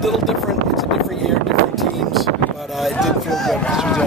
little different. It's a different year, different teams, but it did feel good. This was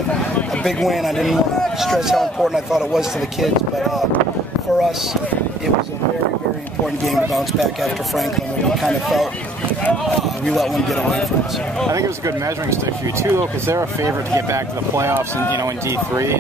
a big win. I didn't want to stress how important I thought it was to the kids, but for us, it was a very, very important game to bounce back after Franklin, when we kind of felt we let one get away from us. I think it was a good measuring stick for you too, though, because they're a favorite to get back to the playoffs, and in D3,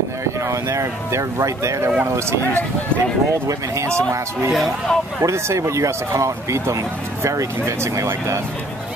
and they're right there. They're one of those teams. They rolled Whitman-Hanson last week. Yeah. What did it say about you guys to come out and beat them very convincingly like that?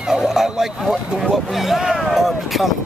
I like what we are becoming.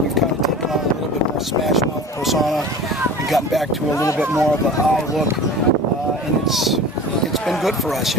We've kind of taken on a little bit more smash mouth persona. We've gotten back to a little bit more of a high look, and it's been good for us.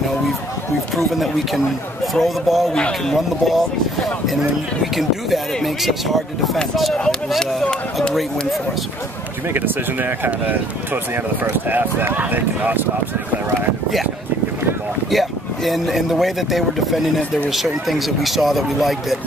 We've proven that we can throw the ball, we can run the ball, and when we can do that, it makes us hard to defend. So it was a great win for us. Did you make a decision there, kind of towards the end of the first half, that they cannot stop St. Clair Ryan? Yeah. Keep giving them the ball. Yeah, and the way that they were defending it, there were certain things that we saw that we liked that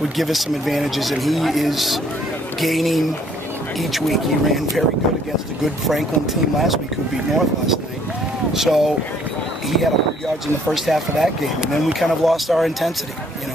would give us some advantages, and he is gaining each week. He ran very good against a good Franklin team last week who beat North last night. So he had 100 yards in the first half of that game, and then we kind of lost our intensity.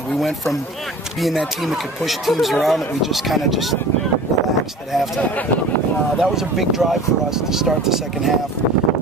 We went from being that team that could push teams around that we just kind of relaxed at halftime. That was a big drive for us to start the second half.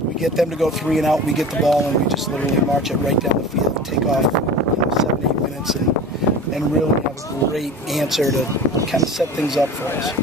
We get them to go 3 and out, we get the ball, and we just literally march it right down the field, take off 7-8 minutes, and really have a great answer to kind of set things up for us.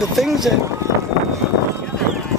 The things that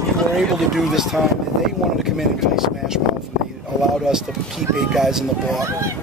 we were able to do this time, they wanted to come in and play smash mouth, and they allowed us to keep 8 guys in the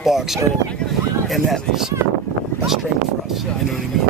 box early, and that's a strength for us. You know what I mean?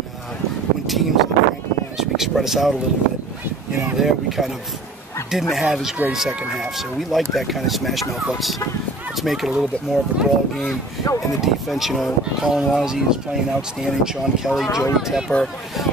When teams like Franklin last week spread us out a little bit, there we kind of didn't have as great a second half. So we like that kind of smash mouth. Let's make it a little bit more of a brawl game. And the defense, Colin Wazzy is playing outstanding. Sean Kelly, Joey Tepper.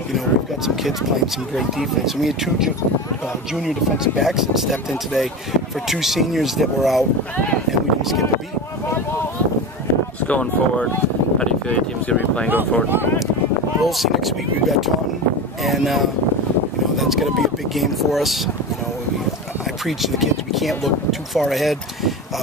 We've got some kids playing some great defense. And we had 2 junior defensive backs that stepped in today for 2 seniors that were out, and we didn't skip a beat. Just going forward, how do you feel your team's going to be playing going forward? We'll see next week. We've got Taunton, and that's going to be a big game for us. I preach to the kids, we can't look too far ahead.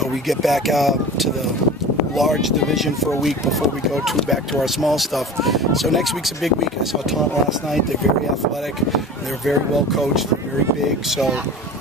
We get back to the large division for a week before we go back to our small stuff. So next week's a big week. I saw Taunton last night. They're very athletic. They're very well coached. They're very big. So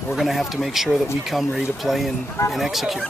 we're going to have to make sure that we come ready to play and execute.